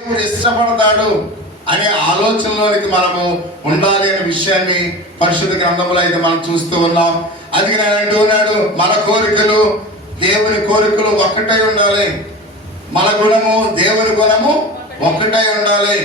దేవుడు ఇష్టపడతాడు అనే ఆలోచనలోనికి మనము ఉండాలి అనే విషయాన్ని పరిశుద్ధ గ్రంథంలో అయితే మనం చూస్తూ ఉన్నాం. అందుకే నేను అంటూ ఉన్నాడు, మన కోరికలు దేవుని కోరికలు ఒక్కటై ఉండాలి, మన గుణము దేవుని గుణము ఒక్కటై ఉండాలి.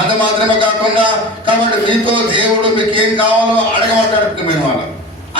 అంత మాత్రమే కాకుండా కాబట్టి మీతో దేవుడు మీకు ఏం కావాలో అడగమంటాడు. మేము వాళ్ళు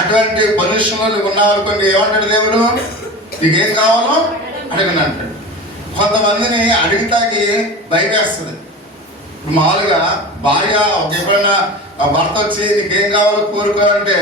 అటువంటి పొజిషన్లో నువ్వు ఉన్నావనుకోండి, ఏమంటాడు దేవుడు, నీకేం కావాలో అడగని అంటాడు. కొంతమందిని అడిగితాకి భయమేస్తుంది. ఇప్పుడు మామూలుగా భార్య ఎప్పుడైనా భర్త వచ్చి నీకేం కావాలో కోరుకోవాలంటే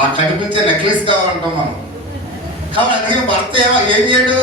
ఆ కనిపించే నెక్లెస్ కావాలంటాం మనం. కాబట్టి అందుకని భర్త ఏం చేయడు,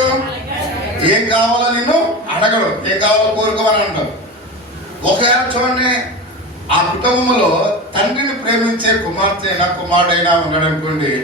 ఏం కావాలో నేను అడగడు, ఏం కావాలో కోరుకోమని అంటాడు. ఒకవేళ చూడండి, ఆ కుటుంబంలో తండ్రిని ప్రేమించే కుమార్తె అయినా కుమారుడైనా ఉన్నాడు అనుకోండి,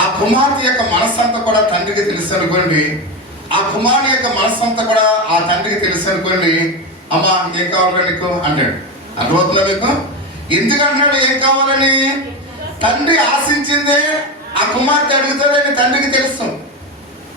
ఆ కుమార్తె యొక్క మనస్సంతా కూడా తండ్రికి తెలుసు అనుకోండి, ఆ కుమారుడు యొక్క మనస్సంతా కూడా ఆ తండ్రికి తెలుసు అనుకోండి, అమ్మా ఏం కావాలని నీకు అంటాడు. అర్థమవుతుందా మీకు? ఎందుకంటున్నాడు ఏం కావాలని? తండ్రి ఆశించిందే ఆ కుమార్తె అడుగుతాడని తండ్రికి తెలుసు.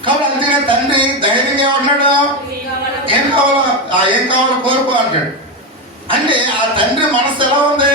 కాబట్టి అందుకనే తండ్రి ధైర్యంగా ఏమంటున్నాడు, ఏం కావాలో కోరుకో అంటాడు. అంటే ఆ తండ్రి మనసు ఎలా ఉంది,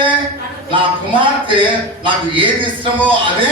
నా కుమార్తె నాకు ఏది ఇష్టమో అదే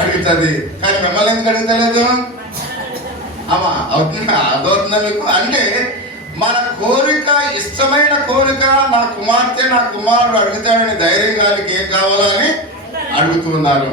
అడుగుతుంది, కానీ మిమ్మల్ని ఎందుకు అడుగుతలేదు? అమ్మా అవుతుందా? అదవుతుందా మీకు? అంటే మన కోరిక, ఇష్టమైన కోరిక నా కుమార్తె నా కుమారుడు అడుగుతాడని ధైర్యం గారికి ఏం కావాలో అని అడుగుతున్నారు.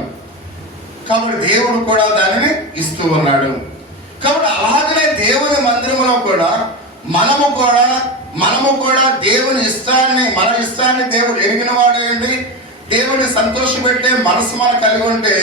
కాబట్టి దేవుడు కూడా దానిని ఇస్తూ ఉన్నాడు. కాబట్టి అలాగనే దేవుని మందిరంలో కూడా మనము కూడా దేవుని ఇష్టాన్ని, మన ఇష్టాన్ని దేవుడు ఎరిగిన వాడేయండి. దేవుడిని సంతోషపెట్టే మనసు మనకు కలిగి ఉంటే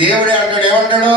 దేవుడే అంటాడు, ఏమంటాడు,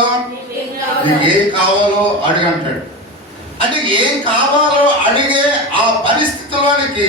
నీకు ఏం కావాలో అడుగంటాడు. అంటే ఏం కావాలో అడిగే ఆ పరిస్థితిలోనికి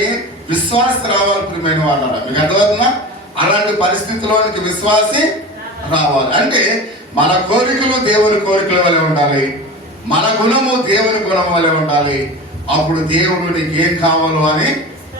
విశ్వాసి రావాలి. ప్రియమైన వాళ్ళ మీకు అర్థమవుతుందా? అలాంటి పరిస్థితిలోనికి విశ్వాసి రావాలి. అంటే మన కోరికలు దేవుని కోరికల వలె ఉండాలి, మన గుణము దేవుని గుణం వలె ఉండాలి. అప్పుడు దేవుడు నీకు ఏం కావాలో అని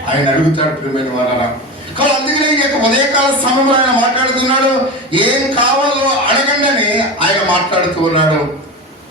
ఆయన అడుగుతాడు. ప్రియమైన వాళ్ళ కాబట్టి అందుకనే ఈ యొక్క ఉదయకాల సమయంలో ఆయన మాట్లాడుతున్నాడు, ఏం కావాలో అడగండి అని ఆయన మాట్లాడుతూ ఉన్నాడు.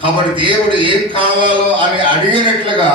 కాబట్టి దేవుడు ఏం కావాలో అని అడిగినట్లుగా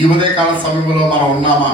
ఈ ఉదయకాల సమయంలో మనం ఉన్నామా?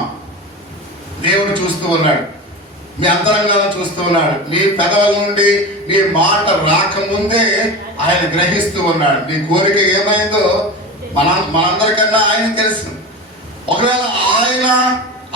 దేవుడు చూస్తూ ఉన్నాడు, మీ అంతరంగాలను చూస్తూ ఉన్నాడు. మీ పెదవుల నుండి నీ మాట రాకముందే ఆయన గ్రహిస్తూ ఉన్నాడు. నీ కోరిక ఏమైందో మనందరికన్నా ఆయన తెలుసు. ఒకవేళ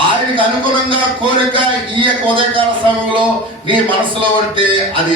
ఆయనకు అనుగుణంగా కోరిక ఈ యొక్క ఉదయకాల సమయంలో నీ మనసులో ఉంటే అది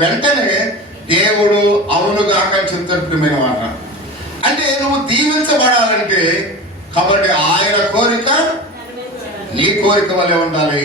వెంటనే దేవుడు అవునుగాక చెప్తాడు. ప్రియమైన మాట అంటే నువ్వు దీవించబడాలంటే కాబట్టి ఆయన కోరిక నీ కోరిక వలె ఉండాలి,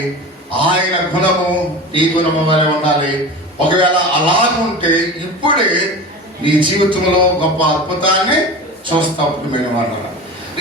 ఆయన గుణము నీ గుణము వలె ఉండాలి. ఒకవేళ అలాగుంటే ఇప్పుడే నీ జీవితంలో గొప్ప అద్భుతాన్ని చూస్తావు. ప్రియమైన మాట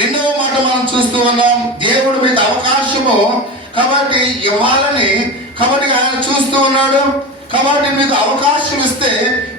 రెండవ మాట మనం చూస్తూ ఉన్నాం, దేవుడు మీకు అవకాశము కాబట్టి ఇవ్వాలని కాబట్టి ఆయన చూస్తూ ఉన్నాడు. కాబట్టి మీకు అవకాశం ఇస్తే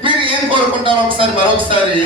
మీరు ఏం కోరుకుంటారో మరొకసారి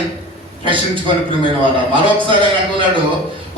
ప్రశ్నించుకొని. ప్రియమైన వాళ్ళ మరొకసారి ఆయన అంటున్నాడు,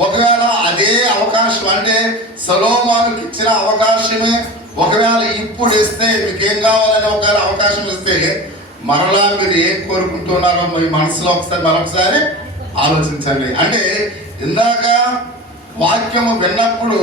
ఒకవేళ అదే అవకాశం అంటే సొలొమోనుకి ఇచ్చిన అవకాశమే ఒకవేళ ఇప్పుడు ఇస్తే మీకేం కావాలని ఒకవేళ అవకాశం ఇస్తే మరలా మీరు ఏం కోరుకుంటున్నారో మీ మనసులో మరొకసారి ఆలోచించండి. అంటే ఇందాక వాక్యము విన్నప్పుడు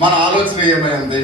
మన ఆలోచన ఏమైంది,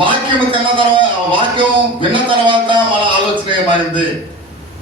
వాక్యం విన్న తర్వాత మన ఆలోచన ఏమైంది?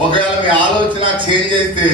ఒకవేళ మీ ఆలోచన చేంజ్ అయితే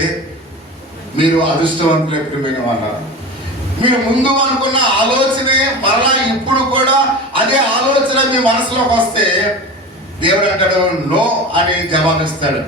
మీరు అదృష్టవంతులే. ప్రియమైన వాళ్ళ మీరు ముందు అనుకున్న ఆలోచనే మరలా ఇప్పుడు కూడా అదే ఆలోచన మీ మనసులోకి వస్తే దేవుడు అంటాడు నో అని జవాబిస్తాడు.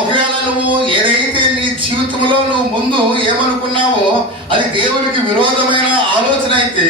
ఒకవేళ నువ్వు ఏదైతే నీ జీవితంలో నువ్వు ముందు ఏమనుకున్నావో అది దేవునికి విరోధమైన ఆలోచన అయితే,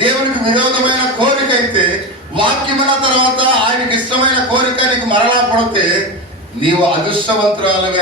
దేవునికి విరోధమైన కోరిక అయితే, వాక్యమైన తర్వాత ఆయనకి ఇష్టమైన కోరిక నీకు మరలా పడితే నీవు అదృష్టవంతురాలవే,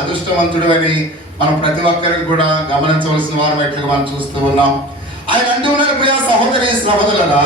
అదృష్టవంతుడు అని మనం ప్రతి ఒక్కరికి కూడా గమనించవలసిన వారం ఎట్లుగా మనం చూస్తూ ఉన్నాం. ఆయన అంటూ ఉన్నారు, ప్రియ సహోదరి సహోదరులారా,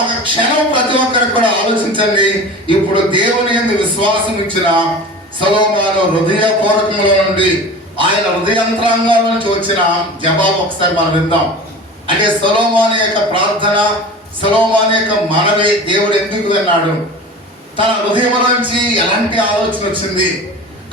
ఒక క్షణం ప్రతి ఒక్కరికి కూడా ఆలోచించండి. ఇప్పుడు దేవుని యందు విశ్వాసం ఇచ్చిన సొలొమోను హృదయపూర్వకంలో నుండి ఆయన హృదయంతరంగాల నుంచి వచ్చిన జవాబు ఒకసారి మనం విందాం. అంటే సొలొమోను యొక్క ప్రార్థన, సొలొమోను యొక్క మనవి దేవుడు ఎందుకు విన్నాడు, తన హృదయంలో నుంచి ఎలాంటి ఆలోచన వచ్చింది.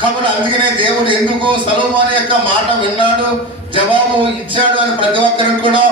కాబట్టి అందుకనే దేవుడు ఎందుకు సొలొమోను యొక్క మాట విన్నాడు, జవాబు ఇచ్చాడు అని ప్రతి ఒక్కరికి కూడా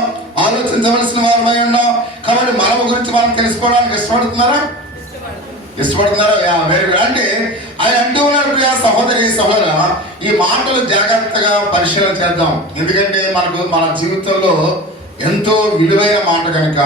ఆలోచించవలసిన వారమై ఉన్నాం. కాబట్టి మన గురించి మనం తెలుసుకోవడానికి ఇష్టపడుతున్నారా? అంటే ఆయన అంటూ ఉన్నాడు, ప్రియ సహోదరి సహోదర, ఈ మాటలు జాగ్రత్తగా పరిశీలన చేద్దాం. ఎందుకంటే మన జీవితంలో ఎంతో విలువైన మాట కనుక,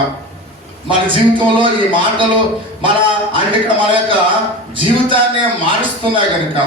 మన జీవితంలో ఈ మాటలు మన యొక్క జీవితాన్ని మారుస్తున్నాయి కనుక,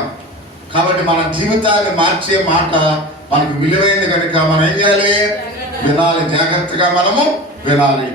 కాబట్టి మన జీవితాన్ని మార్చే మాట మనకు విలువైంది కనుక మనం ఏం చేయాలి? వినాలి, జాగ్రత్తగా మనము వినాలి.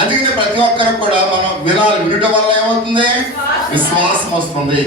అందుకనే ప్రతి ఒక్కరు కూడా మనం వినాలి. వినటం వల్ల ఏమవుతుంది? విశ్వాసం వస్తుంది.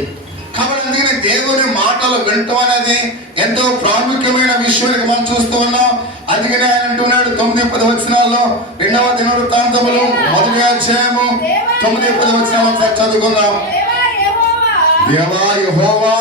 కాబట్టి అందుకని దేవుని మాటలు వినటం అనేది ఎంతో ప్రాముఖ్యమైన విషయం మనం చూస్తూ ఉన్నాం. అందుకనే ఆయన అంటున్నాడు 9-10 వచనాల్లో, 2వ దినవృత్తాంతములు 1వ అధ్యాయము 9-10 వచనాలు చదువుకుందాం. దేవా యెహోవా,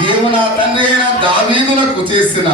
నీవు నా తండ్రి అయిన దావీదునకు చేసిన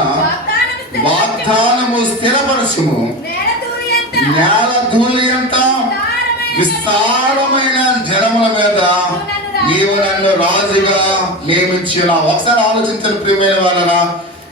వాగ్దానము స్థిరపరచుము. నేల ధూళియంత విస్తారమైన జనముల మీద నీవు నన్ను రాజుగా నియమించున్నావు. ఒకసారి ఆలోచించండి ప్రియమైన వాళ్ళరా,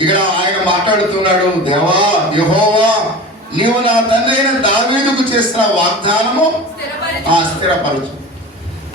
ఇక్కడ ఆయన మాట్లాడుతున్నాడు, దేవా యెహోవా, నీవు నా తండ్రి అయిన దావీదుకు చేసిన వాగ్దానము స్థిరపరచు.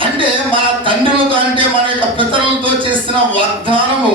అంటే మన తండ్రులతో, అంటే మన యొక్క పితరులతో చేసిన వాగ్దానము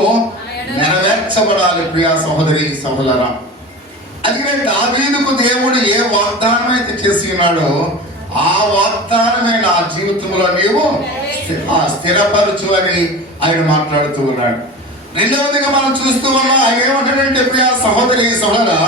నెరవేర్చబడాలి. ప్రియా సహోదరి సహోదరా, అందుకనే దావీదుకు దేవుడు ఏ వాగ్దానం అయితే చేసి ఉన్నాడో ఆ వాగ్దానమే నా జీవితంలో నీవు స్థిరపరచు అని ఆయన మాట్లాడుతూ ఉన్నాడు. రెండవదిగా మనం చూస్తూ ఉన్నాం, ఆయన ఏమంటాడంటే, ప్రియా సహోదరి సహోదరా,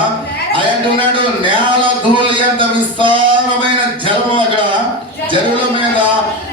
ఆయన అంటున్నాడు, నేల ధూళి అంత విస్తారమైన జలము, అక్కడ జనుల మీద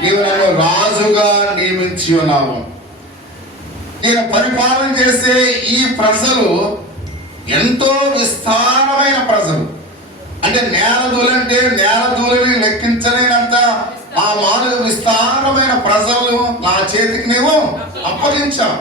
నీవు నన్ను రాజుగా నియమించి ఉన్నావు. నేను పరిపాలన చేసే ఈ ప్రజలు ఎంతో విస్తారమైన ప్రజలు. అంటే నేల ధూళిని లెక్కించలేనంత ఆ మానవ విస్తారమైన ప్రజలు నా చేతికి నీవు అప్పగించావు.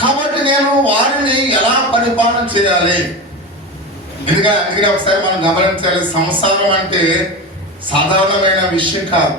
కాబట్టి నేను వారిని ఎలా పరిపాలన చేయాలి? అందుకని ఒకసారి మనం గమనించాలి, సంసారం అంటే సాధారణమైన విషయం కాదు.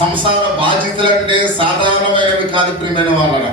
సంసార బాధ్యతలు అంటే సాధారణమైనవి కాదు ప్రియమైన వాళ్ళ.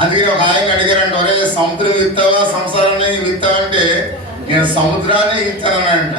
అందుకని ఒక ఆయన అడిగారంటే, ఒరే సముద్రం ఇస్తావా సంసారాన్ని ఇస్తావంటే, నేను సముద్రాన్ని ఇస్తానంట.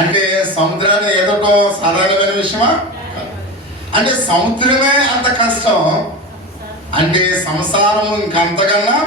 అంటే సముద్రాన్ని ఎదటం సాధారణమైన విషయమా? అంటే సముద్రమే అంత కష్టం, అంటే సంసారం ఇంకంతకన్నా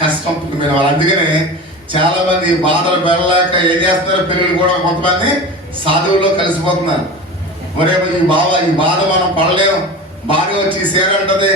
కష్టం ప్రియమైన వాళ్ళు. అందుకని చాలా మంది బాధలు పెరలేక ఏం చేస్తున్నారు, పిల్లలు కూడా కొంతమంది సాధువుల్లో కలిసిపోతున్నారు. ఒరే ఈ బాధ మనం పడలేము, భార్య వచ్చి సేరంటది,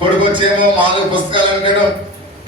కొడుకు వచ్చేమో మామూలుగా పుస్తకాలు అంటాడు,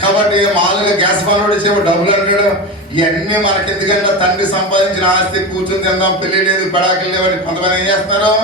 కాబట్టి మామూలుగా గ్యాస్ బండ్ వచ్చేమో డబ్బులు అంటాడు. ఇవన్నీ మనకి ఎందుకంటే తండ్రి సంపాదించిన ఆస్తి కూర్చొని తిందాం, పెళ్లి లేదు పెడాకులు లేవని కొంతమంది ఏం చేస్తున్నారు,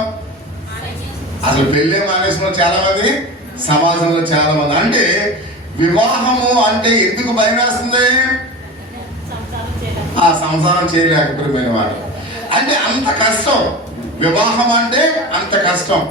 అసలు పెళ్ళే మానేసిన చాలా మంది సమాజంలో చాలా మంది. అంటే వివాహము అంటే ఎందుకు భయం వేస్తుంది? ఆ సంసారం చేయలేకపోయిన వాడు. అంటే అంత కష్టం, వివాహం అంటే అంత కష్టం.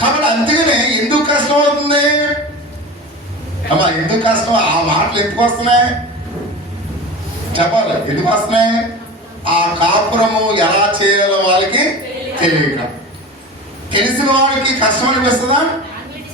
కాబట్టి అందుకనే ఎందుకు కష్టం అవుతుంది అమ్మా? ఎందుకు కష్టం? ఆ మాటలు ఎందుకు వస్తున్నాయి చెప్పాలి. ఎందుకు వస్తున్నాయి? ఆ కాపురము ఎలా చేయాలో వాళ్ళకి తెలియక. తెలిసిన వాడికి కష్టం అనిపిస్తుందా?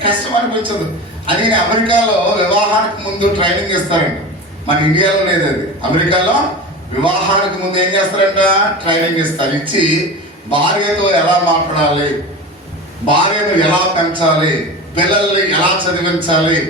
కష్టం అనిపించదు. అది అమెరికాలో వివాహానికి ముందు ట్రైనింగ్ ఇస్తారంట. మన ఇండియాలో లేదు అది. అమెరికాలో వివాహానికి ముందు ఏం చేస్తారంట? ట్రైనింగ్ ఇస్తారు. ఇచ్చి భార్యతో ఎలా మాట్లాడాలి, భార్యను ఎలా పెంచాలి, పిల్లల్ని ఎలా చదివించాలి,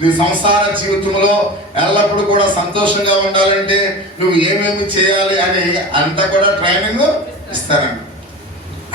నీ సంసార జీవితంలో ఎల్లప్పుడూ కూడా సంతోషంగా ఉండాలంటే నువ్వు ఏమేమి చేయాలి అని అంతా కూడా ట్రైనింగ్ ఇస్తారంట.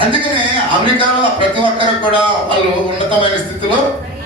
అందుకనే అమెరికాలో ప్రతి ఒక్కరు కూడా వాళ్ళు ఉన్నతమైన స్థితిలో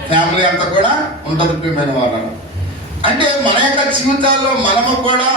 ఫ్యామిలీ అంతా కూడా ఉంటుంది ప్రియమైన వాళ్ళను. అంటే మన యొక్క జీవితాల్లో మనము కూడా,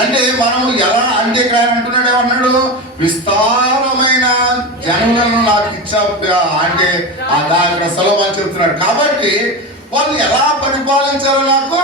అంటే మనము ఎలా అంటే ఇక్కడ ఆయన అంటున్నాడు, ఏమన్నాడు, విస్తారమైన జనులను నాకు ఇచ్చావు అంటే దాని సులభం చెప్తున్నాడు. కాబట్టి వాళ్ళు ఎలా పరిపాలించాలో నాకు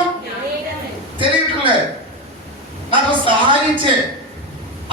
తెలియట్లేదు, నాకు సహాయించే.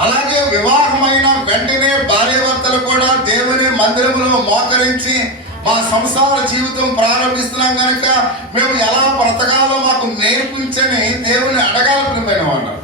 అలాగే వివాహమైన వెంటనే భార్యాభర్తలు కూడా దేవుని మందిరంలో మోకరించి మా సంసార జీవితం ప్రారంభిస్తున్నాం కనుక మేము ఎలా బ్రతకాలో మాకు నేర్పించని దేవుని అడగాలి ప్రియమైన వాళ్ళు.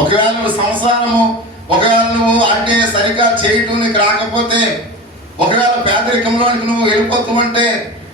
ఒకవేళ నువ్వు సంసారము, ఒకవేళ నువ్వు అంటే సరిగా చేయటం నీకు రాకపోతే, ఒకవేళ పేదరికంలోనికి నువ్వు వెళ్ళిపోతూ ఉంటే,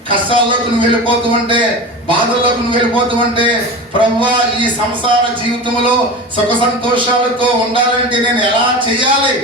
కష్టాల్లోకి నువ్వు వెళ్ళిపోతూ ఉంటే, బాధల్లోకి నువ్వు వెళ్ళిపోతూ ఉంటే, ప్రభువా ఈ సంసార జీవితంలో సుఖ సంతోషాలతో ఉండాలంటే నేను ఎలా చేయాలి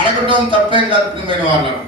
అడగటం తప్పేం కాదు ప్రియమైన వాళ్ళను.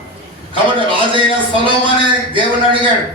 కాబట్టి రాజైన సొలొమోనే దేవుణ్ణి అడిగాడు,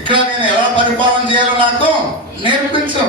ఇక్కడ నేను ఎలా పరిపాలన చేయాలో నాకు నేర్పించు,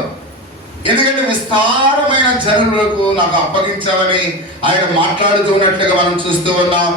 ఎందుకంటే విస్తారమైన జనులకు నాకు అప్పగించాలని ఆయన మాట్లాడుతున్నట్లుగా మనం చూస్తూ ఉన్నాం.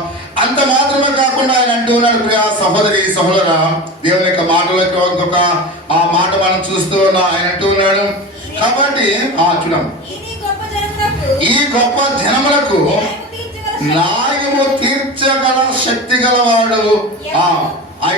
అంత మాత్రమే కాకుండా ఆయన అంటూ ఉన్నాడు, ప్రియా సహోదరి సహోదరా, దేవుని యొక్క మాటలకు ఇంకొక ఆ మాట మనం చూస్తూ ఉన్నాం. ఆయన అంటూ ఉన్నాడు, కాబట్టి చూడం, ఈ గొప్ప జనములకు న్యాయము తీర్చగల శక్తి గలవాడు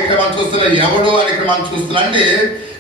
ఇక్కడ మనం చూస్తున్నా ఎవడు అని ఇక్కడ మనం చూస్తున్నా అంటే,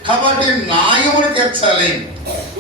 కాబట్టి న్యాయమును తీర్చాలి.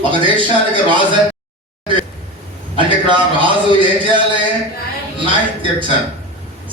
ఒక దేశానికి రాజు అంటే ఇక్కడ రాజు ఏం చేయాలి? న్యాయం తీర్చాలి.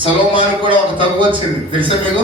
సొలొమోను కూడా ఒక తగు వచ్చింది, తెలుసా మీకు?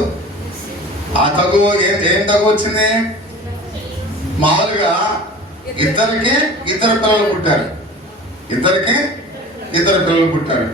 ఆ తగు ఏం తగు వచ్చింది? మామూలుగా ఇద్దరికి ఇద్దరు పిల్లలు పుట్టారు,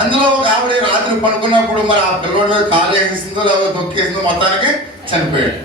అందులో ఒక ఆవిడ రాత్రి పడుకున్నప్పుడు మరి ఆ పిల్లల మీద కాలు వేసిందో లేకపోతే తొక్కేసిందో మొత్తానికి చనిపోయాడు.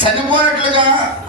చనిపోయినట్లుగా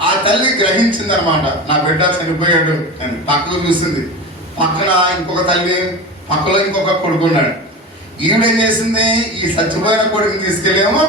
ఆ తల్లి గ్రహించింది అనమాట, నా బిడ్డ చనిపోయాడు అని. పక్కకు చూసింది, పక్కన ఇంకొక తల్లి, పక్కలో ఇంకొక కొడుకున్నాడు. ఈవిడేం చేసింది, ఈ చచ్చిపోయిన కొడుకుని తీసుకెళ్ళేమో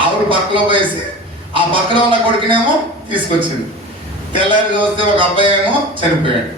ఆవిడ పక్కలో పోయేసి ఆ పక్కలో ఉన్న కొడుకునేమో తీసుకొచ్చింది. తెల్లారి చూస్తే ఒక అబ్బాయి ఏమో చనిపోయాడు.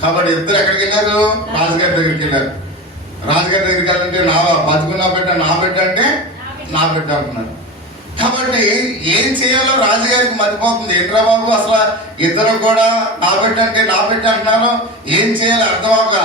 కాబట్టి ఇద్దరు ఎక్కడికి వెళ్ళారు? రాజుగారి దగ్గరికి వెళ్ళారు. రాజుగారి దగ్గరికి వెళ్ళాలంటే నా బతుకున్న బిడ్డ నా బిడ్డ అంటే నా బిడ్డ అంటున్నాడు. కాబట్టి ఏం చేయాలో రాజుగారికి మర్చిపోతుంది. ఏంట్రా బాబు, అసలు ఇద్దరు కూడా నా బిడ్డ అంటే నా బిడ్డ అంటున్నారు, ఏం చేయాలో అర్థమవక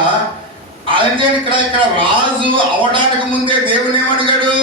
అంటే ఇక్కడ రాజు అవడానికి ముందే దేవుని ఏమడిగాడు,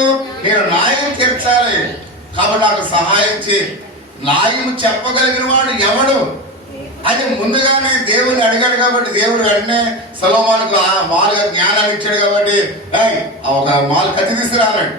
నేను న్యాయం తీర్చాలి, కాబట్టి నాకు సహాయం చేయి, న్యాయం చెప్పగలిగిన వాడు ఎవడు అని ముందుగానే దేవుని అడిగాడు. కాబట్టి దేవుడు వెంటనే సొలొమోనుకు మామూలుగా జ్ఞానాన్ని ఇచ్చాడు. కాబట్టి ఒక మామూలు కత్తి తీసుకురాన్నాడు.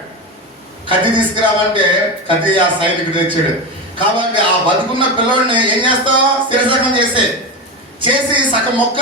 కత్తి తీసుకురామంటే కత్తి ఆ సైనికుడు తెచ్చాడు. కాబట్టి ఆ బతుకున్న పిల్లోడిని ఏం చేస్తావు? శిరసకం చేసి సగం మొక్క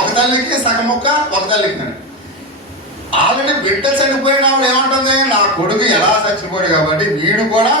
ఒక తల్లికి, సగం మొక్క ఒక తల్లికి. ఆల్రెడీ బిడ్డ చనిపోయినప్పుడు ఏమంటుంది, నా కొడుకు ఎలా చచ్చిపోయాడు కాబట్టి వీడు కూడా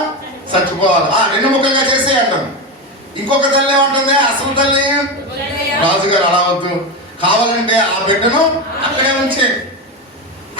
చచ్చిపోవాలి, రెండు ముక్కలుగా చేసే అంటుంది. ఇంకొక తల్లి ఏమంటుంది, అసలు తల్లి రాజుగారు అలా వద్దు, కావాలంటే ఆ బిడ్డను అక్కడే ఉంచే.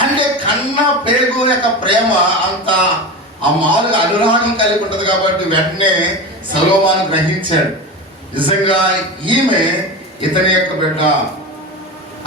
అంటే కన్న పేగు యొక్క ప్రేమ అంత ఆ మామూలుగా అనురాగం కలిగి ఉంటుంది. కాబట్టి వెంటనే సొలొమోను గ్రహించాడు, నిజంగా ఈమె ఇతని యొక్క బిడ్డ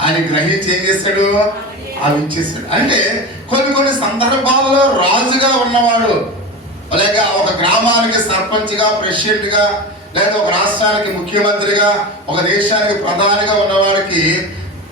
అని గ్రహించి ఏం చేశాడు, అవి ఇచ్చేసాడు. అంటే కొన్ని సందర్భాల్లో రాజుగా ఉన్నవాడు లేక ఒక గ్రామానికి సర్పంచ్గా, ప్రెసిడెంట్గా, లేదా ఒక రాష్ట్రానికి ముఖ్యమంత్రిగా, ఒక దేశానికి ప్రధానిగా ఉన్నవాడికి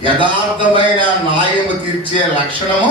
యథార్థమైన న్యాయము తీర్చే లక్షణము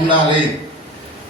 ఉండాలి.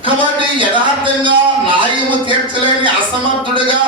కాబట్టి యథార్థంగా న్యాయము తీర్చలేని అసమర్థుడిగా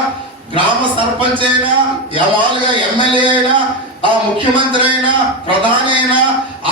గ్రామ సర్పంచ్ అయినా, మామూలుగా ఎమ్మెల్యే అయినా, ఆ ముఖ్యమంత్రి అయినా, ప్రధాని అయినా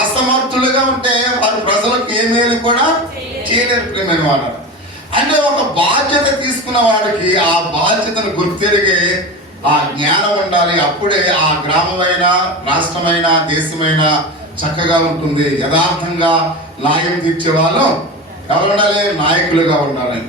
అసమర్థులుగా ఉంటే వారు ప్రజలకు ఏమేమి కూడా చేయలేరు వాడు. అంటే ఒక బాధ్యత తీసుకున్న వాడికి ఆ బాధ్యతను గుర్తెరిగే ఆ జ్ఞానం ఉండాలి. అప్పుడే ఆ గ్రామమైనా, రాష్ట్రమైనా, దేశమైనా చక్కగా ఉంటుంది. యథార్థంగా న్యాయం తీర్చే వాళ్ళు ఎవరు ఉండాలి? నాయకులుగా ఉండాలి.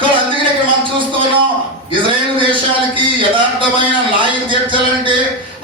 కానీ అందుకని ఇక్కడ మనం చూస్తున్నాం, ఇజ్రాయేల్ దేశానికి యథార్థమైన న్యాయం తీర్చాలంటే,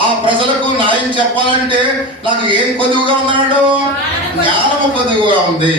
ఆ ప్రజలకు న్యాయం చెప్పాలంటే నాకు ఏం కొదువుగా ఉన్నాడు? జ్ఞానము కొదువుగా ఉంది.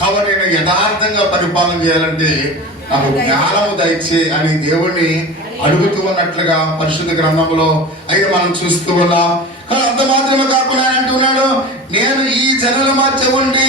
కాబట్టి నేను యథార్థంగా పరిపాలన చేయాలంటే నాకు జ్ఞానము దయచే అని దేవుణ్ణి అడుగుతూ ఉన్నట్లుగా పరిశుద్ధ గ్రంథంలో అయితే మనం చూస్తూ ఉన్నాం. కానీ అంత మాత్రమే కాకుండా ఆయన అంటున్నాడు, నేను ఈ జనుల మధ్య ఉండి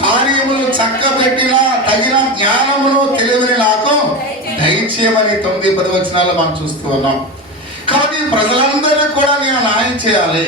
కార్యములు చక్కబెట్టిన తగిన జ్ఞానమును తెలివిని నాకు దయచేయమని 9-10 వచనాల్లో మనం చూస్తూ ఉన్నాం. కాబట్టి ప్రజలందరినీ కూడా నేను న్యాయం చేయాలి.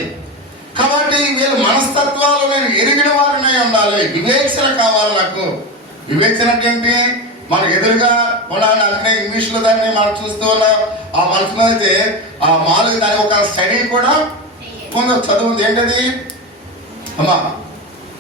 కాబట్టి వీళ్ళ మనస్తత్వాలు నేను ఎరిగిన వారినై ఉండాలి. వివేచన కావాలి నాకు. వివేచన అంటే ఏంటి? మన ఎదురుగా ఉండాలి. అందుకనే ఇంగ్లీష్లో దాన్ని మనం చూస్తూ ఉన్నాం. ఆ మనసులో అయితే ఆ మామూలుగా దాని ఒక స్టడీ కూడా కొంత చదువు ఉంది. ఏంటది అమ్మా,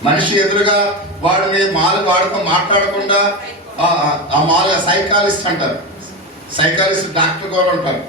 మనిషి ఎదురుగా వాడిని వాడుకో మాట్లాడకుండా ఆ మామూలుగా సైకాలజిస్ట్ అంటారు. సైకాలజిస్ట్ డాక్టర్ కూడా ఉంటారు.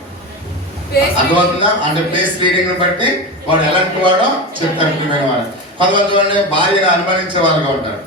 అర్థమవుతుందా? అంటే ఫేస్ రీడింగ్ బట్టి వాడు ఎలాంటి వాడో చెప్తారు. వాడు కొంతమంది వాడిని భార్యను అనుమానించే వారుగా ఉంటారు,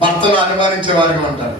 భర్తను అనుమానించే వారుగా ఉంటారు.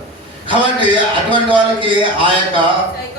కాబట్టి అటువంటి వాళ్ళకి ఆ యొక్క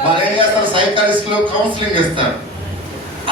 వాళ్ళు ఏం చేస్తారు, సైకాలజిస్టులు కౌన్సిలింగ్ ఇస్తారు.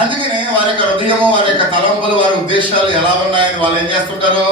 అందుకని వారి యొక్క హృదయము, వారి యొక్క తలంపులు, వారి ఉద్దేశాలు ఎలా ఉన్నాయని వాళ్ళు ఏం చేస్తుంటారు,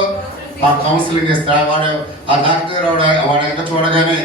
ఆ కౌన్సిలింగ్ ఇస్తారు. వాడు ఆ డాక్టర్ వాడు ఇంకా చూడగానే